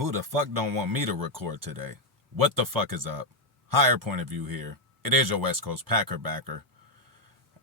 who the fuck don't want me to record today? What the fuck is up? Higher point of view here. It is your West Coast Packer backer.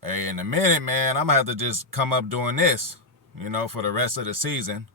Hey, in a minute, man, I'm gonna have to just come up doing this, for the rest of the season.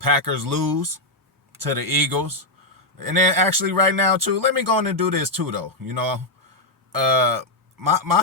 Packers lose to the Eagles. And then actually right now too, let me go on and do this too though. My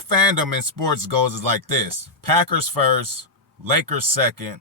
fandom in sports goes is like this. Packers first, Lakers second.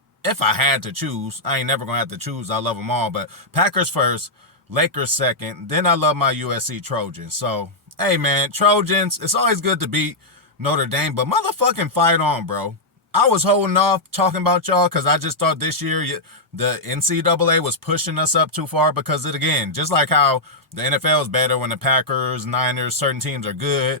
If I had to choose, I ain't never gonna have to choose. I love them all, but Packers first, Lakers second. Then I love my USC Trojans. So, hey man, Trojans, it's always good to beat Notre Dame, but motherfucking fight on, bro. I was holding off talking about y'all because I just thought this year the NCAA was pushing us up too far because, again, just like how the NFL is better when the Packers, Niners, certain teams are good,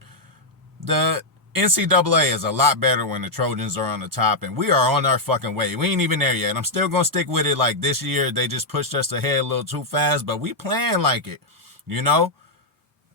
the NCAA is a lot better when the Trojans are on the top, and we are on our fucking way. We ain't even there yet. I'm still going to stick with it. Like this year, they just pushed us ahead a little too fast, but we playing like it,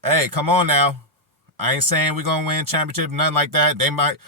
Hey, come on now. I ain't saying we're going to win championship, nothing like that. They might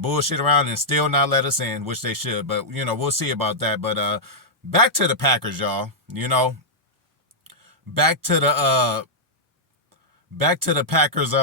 bullshit around and still not let us in, which they should, but, we'll see about that. But back to the Packers, y'all, back to the Packers,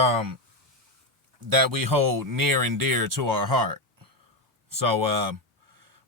that we hold near and dear to our heart. So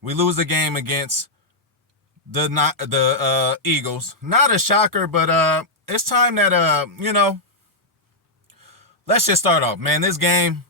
we lose the game against the Eagles. Not a shocker, but it's time that let's just start off, man. This game,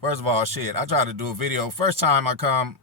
first of all, shit, I tried to do a video. First time I come,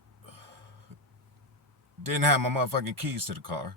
didn't have my motherfucking keys to the car.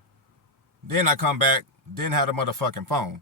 Then I come back, didn't have the motherfucking phone.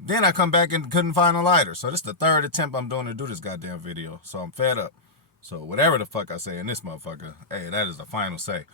Then I come back and couldn't find a lighter. So this is the third attempt I'm doing to do this goddamn video. So I'm fed up. So whatever the fuck I say in this motherfucker, hey, that is the final say.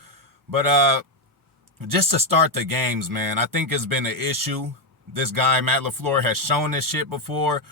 But just to start the games, man, I think it's been an issue. This guy, Matt LaFleur, has shown this shit before.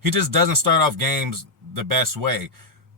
He just doesn't start off games the best way.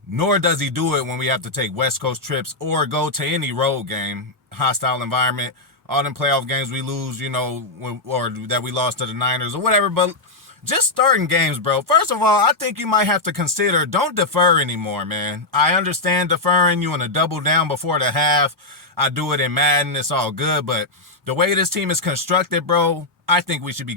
Nor does he do it when we have to take West Coast trips or go to any road game, hostile environment. All them playoff games we lose, or that we lost to the Niners or whatever. But just starting games, bro. First of all, I think you might have to consider, don't defer anymore, man. I understand deferring. You want to double down before the half. I do it in Madden. It's all good. But the way this team is constructed, bro, I think we should be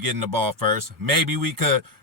getting the ball first. Maybe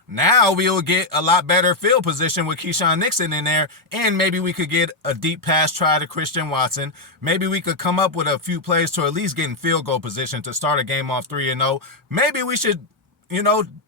now we'll get a lot better field position with Keyshawn Nixon in there, and maybe we could get a deep pass try to Christian Watson. Maybe we could come up with a few plays to at least get in field goal position to start a game off 3-0. Maybe we should,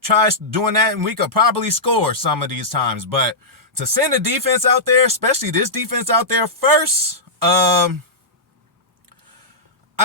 try doing that, and we could probably score some of these times. But to send the defense out there, especially this defense out there first, I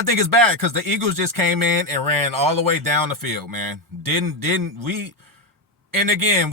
think it's bad because the Eagles just came in and ran all the way down the field, man. Didn't we? And again,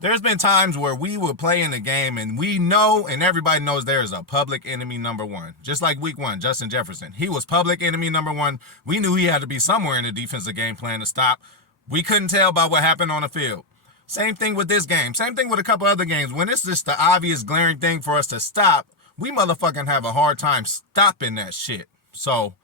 there's been times where we would play in the game and we know, and everybody knows there is a public enemy number one. Just like week one, Justin Jefferson. He was public enemy number one. We knew he had to be somewhere in the defensive game plan to stop. We couldn't tell by what happened on the field. Same thing with this game. Same thing with a couple other games. When it's just the obvious glaring thing for us to stop, we motherfucking have a hard time stopping that shit. So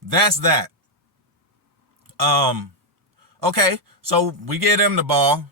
that's that. Okay, so we get them the ball.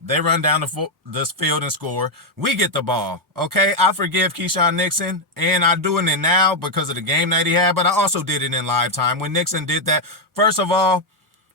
They run down this field and score. We get the ball. Okay, I forgive Keyshawn Nixon, and I doing it now because of the game that he had, but I also did it in live time when Nixon did that. First of all,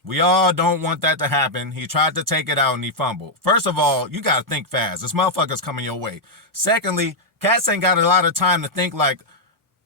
we all don't want that to happen. He tried to take it out and he fumbled. First of all, you got to think fast. This motherfucker's coming your way. Secondly, Cats ain't got a lot of time to think like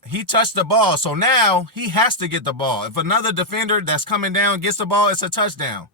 he touched the ball, so now he has to get the ball. If another defender that's coming down gets the ball, it's a touchdown.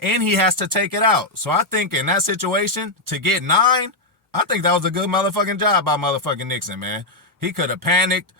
And he has to take it out. So I think in that situation, to get 9, I think that was a good motherfucking job by motherfucking Nixon, man. He could have panicked,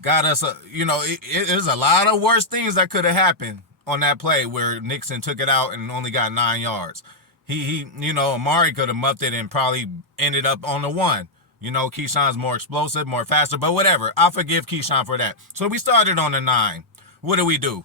got us, there's a lot of worse things that could have happened on that play where Nixon took it out and only got 9 yards. Amari could have muffed it and probably ended up on the 1. Keyshawn's more explosive, more faster, but whatever. I forgive Keyshawn for that. So we started on the 9. What do?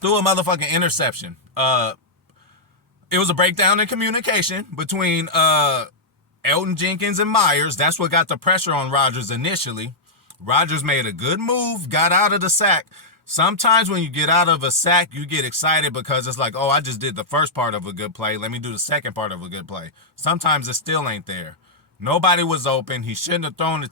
Threw a motherfucking interception. It was a breakdown in communication between Elton Jenkins and Myers. That's what got the pressure on Rodgers initially. Rodgers made a good move, got out of the sack. Sometimes when you get out of a sack, you get excited because it's like, oh, I just did the first part of a good play. Let me do the second part of a good play. Sometimes it still ain't there. Nobody was open. He shouldn't have thrown it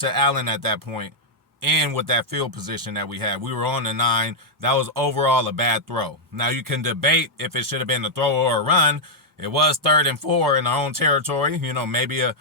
to Allen at that point. And with that field position that we had, we were on the 9. That was overall a bad throw. Now you can debate if it should have been a throw or a run. It was 3rd and 4 in our own territory. Maybe a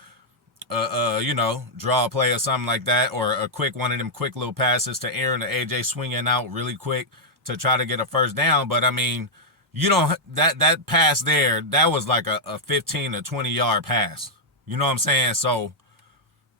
draw play or something like that, or a quick one of them quick little passes to Aaron or AJ swinging out really quick to try to get a first down. But I mean, that pass there, that was like a 15 to 20 yard pass. You know what I'm saying? So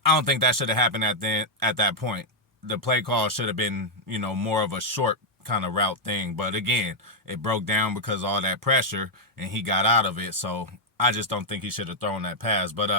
I don't think that should have happened at that point. The play call should have been, more of a short kind of route thing. But again, it broke down because of all that pressure and he got out of it. So I just don't think he should have thrown that pass. But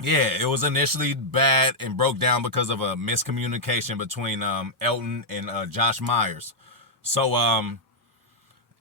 yeah, it was initially bad and broke down because of a miscommunication between Elton and Josh Myers. So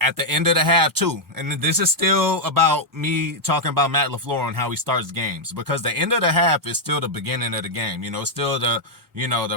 at the end of the half too, and this is still about me talking about Matt LaFleur and how he starts games, because the end of the half is still the beginning of the game. Still the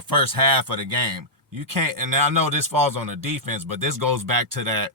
first half of the game. You can't, and I know this falls on the defense, but this goes back to that,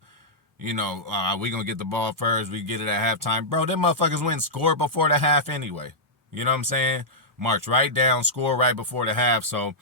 we gonna get the ball first, we get it at halftime. Bro, them motherfuckers went and scored before the half anyway. You know what I'm saying? March right down, score right before the half. So,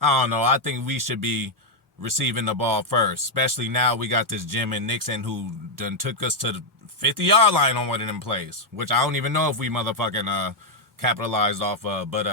I don't know. I think we should be receiving the ball first, especially now we got this Jim and Nixon who done took us to the 50-yard line on one of them plays, which I don't even know if we motherfucking capitalized off of. But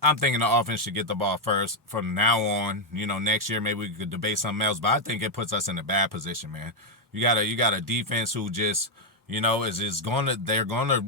I'm thinking the offense should get the ball first from now on. Next year maybe we could debate something else, but I think it puts us in a bad position, man. You got a defense who just, they're gonna.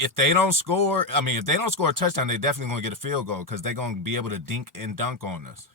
If they don't score a touchdown, they're definitely going to get a field goal because they're going to be able to dink and dunk on us,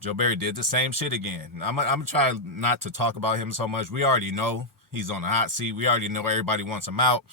Joe Barry did the same shit again. I'm going to try not to talk about him so much. We already know he's on the hot seat. We already know everybody wants him out.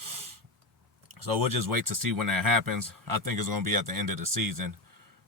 So we'll just wait to see when that happens. I think it's going to be at the end of the season.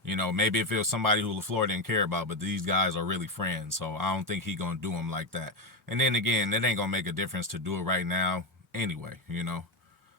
Maybe if it was somebody who LaFleur didn't care about, but these guys are really friends. So I don't think he's going to do him like that. And then again, it ain't going to make a difference to do it right now anyway,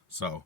So,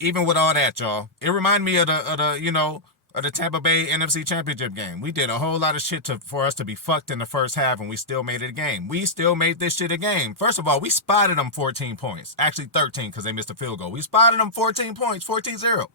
even with all that, y'all, it reminded me of the Tampa Bay NFC Championship game. We did a whole lot of shit for us to be fucked in the first half, and we still made it a game. We still made this shit a game. First of all, we spotted them 14 points. Actually, 13 because they missed a field goal. We spotted them 14 points, 14-0.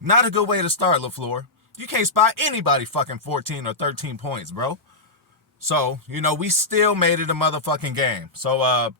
Not a good way to start, LaFleur. You can't spot anybody fucking 14 or 13 points, bro. So, we still made it a motherfucking game. So,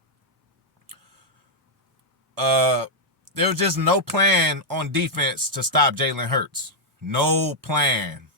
there was just no plan on defense to stop Jalen Hurts. No plan.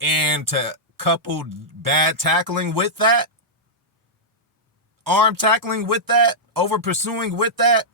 And to couple bad tackling with that, arm tackling with that, over pursuing with that,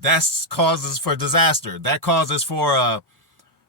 that's causes for disaster. That causes for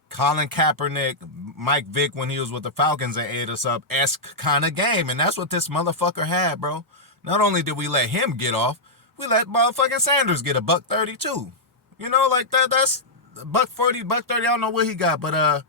Colin Kaepernick, Mike Vick when he was with the Falcons and ate us up-esque kind of game. And that's what this motherfucker had, bro. Not only did we let him get off, we let motherfucking Sanders get a $132. That's $140, $130. I don't know what he got, but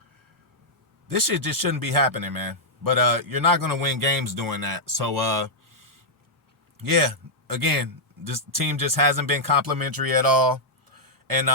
this shit just shouldn't be happening, man. But you're not gonna win games doing that. So yeah, again, this team just hasn't been complimentary at all. And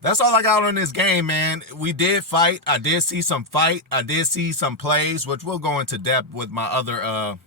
that's all I got on this game, man. We did fight. I did see some fight. I did see some plays, which we'll go into depth with my other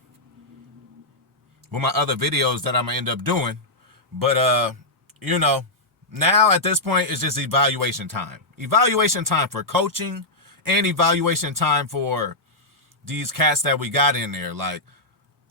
videos that I'm gonna end up doing. But now at this point it's just evaluation time. Evaluation time for coaching and evaluation time for these cats that we got in there. Like,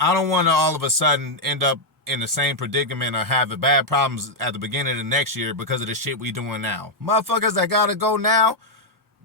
I don't want to all of a sudden end up in the same predicament or have bad problems at the beginning of the next year because of the shit we doing now. Motherfuckers that gotta go now,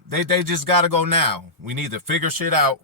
they just gotta go now. We need to figure shit out.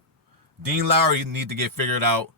Dean Lowry need to get figured out.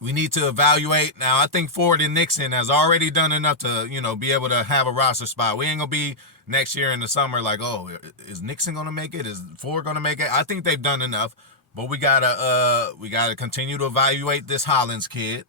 We need to evaluate. Now, I think Ford and Nixon has already done enough to, be able to have a roster spot. We ain't gonna be next year in the summer like, oh, is Nixon gonna make it? Is Ford gonna make it? I think they've done enough. But we gotta continue to evaluate this Hollins kid.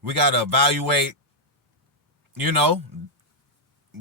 We gotta evaluate, we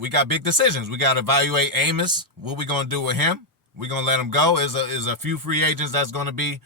got big decisions. We gotta evaluate Amos. What we gonna do with him? We gonna let him go? Is a few free agents that's gonna be,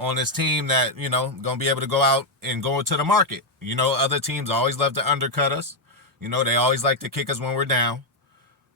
on this team that, gonna be able to go out and go into the market. Other teams always love to undercut us. They always like to kick us when we're down.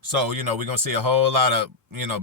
So, we're gonna see a whole lot of,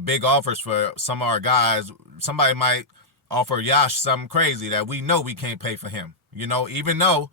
big offers for some of our guys. Somebody might offer Yash something crazy that we know we can't pay for him. Even though,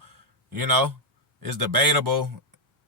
you know, it's debatable.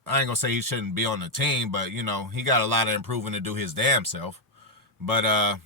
I ain't gonna say he shouldn't be on the team, but he got a lot of improving to do his damn self. But I'm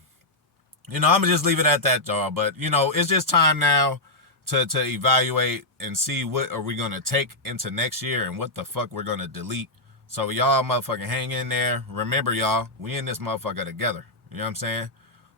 gonna just leave it at that, y'all. But it's just time now to evaluate and see what are we gonna take into next year and what the fuck we're gonna delete. So y'all motherfucking hang in there. Remember, y'all, we in this motherfucker together. You know what I'm saying?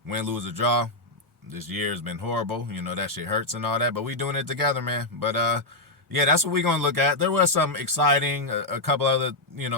Win, lose, or draw. This year has been horrible. That shit hurts and all that, but we doing it together, man. But yeah, that's what we gonna look at. There was some exciting, a couple other,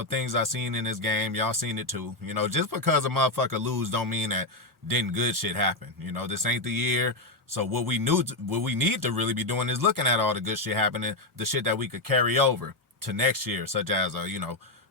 things I seen in this game. Y'all seen it too. Just because a motherfucker lose don't mean that didn't good shit happen. This ain't the year. So what we need to really be doing is looking at all the good shit happening, the shit that we could carry over to next year, such as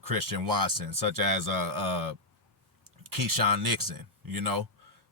Christian Watson, such as Keyshawn Nixon.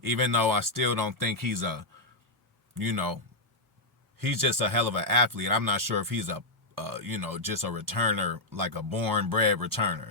Even though I still don't think he's he's just a hell of an athlete. I'm not sure if he's just a returner, like a born bred returner.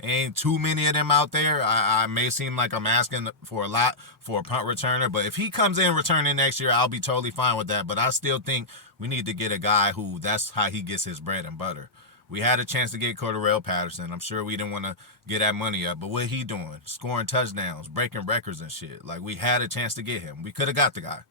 Ain't too many of them out there. I may seem like I'm asking for a lot for a punt returner, but if he comes in returning next year, I'll be totally fine with that. But I still think we need to get a guy who that's how he gets his bread and butter. We had a chance to get Cordarrelle Patterson. I'm sure we didn't want to get that money up, but what he doing? Scoring touchdowns, breaking records and shit. Like, we had a chance to get him. We could have got the guy,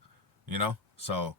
So,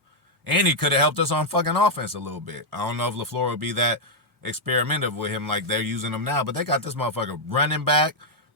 and he could have helped us on fucking offense a little bit. I don't know if LaFleur would be that experimental with him like they're using him now, but they got this motherfucker running back,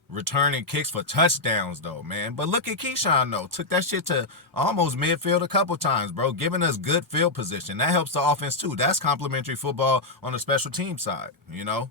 returning kicks for touchdowns, though, man. But look at Keyshawn, though. Took that shit to almost midfield a couple times, bro. Giving us good field position. That helps the offense, too. That's complimentary football on the special team side, That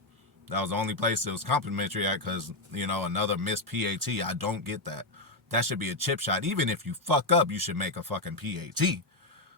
was the only place it was complimentary at because, another missed PAT. I don't get that. That should be a chip shot. Even if you fuck up, you should make a fucking PAT.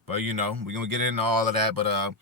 But, we're going to get into all of that. But,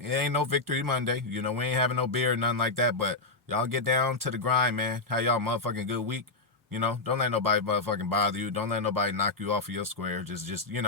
it ain't no victory Monday. We ain't having no beer or nothing like that. But y'all get down to the grind, man. Have y'all motherfucking good week. Don't let nobody motherfucking bother you. Don't let nobody knock you off of your square. Just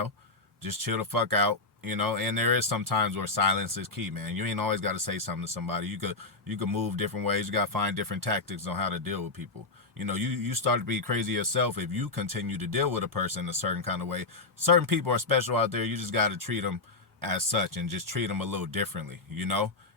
chill the fuck out. And there is some times where silence is key, man. You ain't always got to say something to somebody. You could move different ways. You got to find different tactics on how to deal with people. You start to be crazy yourself if you continue to deal with a person a certain kind of way. Certain people are special out there. You just got to treat them as such and just treat them a little differently,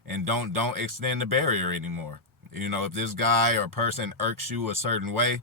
and don't extend the barrier anymore. If this guy or person irks you a certain way,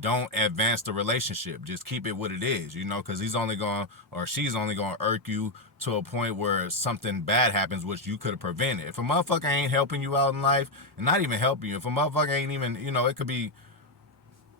don't advance the relationship. Just keep it what it is, because he's only going or she's only going to irk you to a point where something bad happens, which you could have prevented. If a motherfucker ain't helping you out in life, and not even helping you, if a motherfucker ain't even, it could be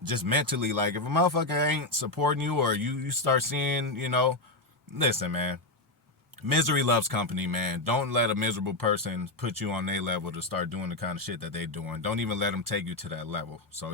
just mentally, like if a motherfucker ain't supporting you or you start seeing, listen, man, misery loves company, man. Don't let a miserable person put you on their level to start doing the kind of shit that they doing. Don't even let them take you to that level. So,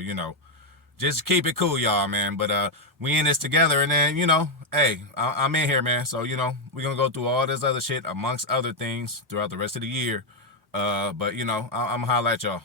just keep it cool, y'all, man. But we in this together, and then, hey, I'm in here, man. So, we're going to go through all this other shit amongst other things throughout the rest of the year. But, I'm going to holler at y'all.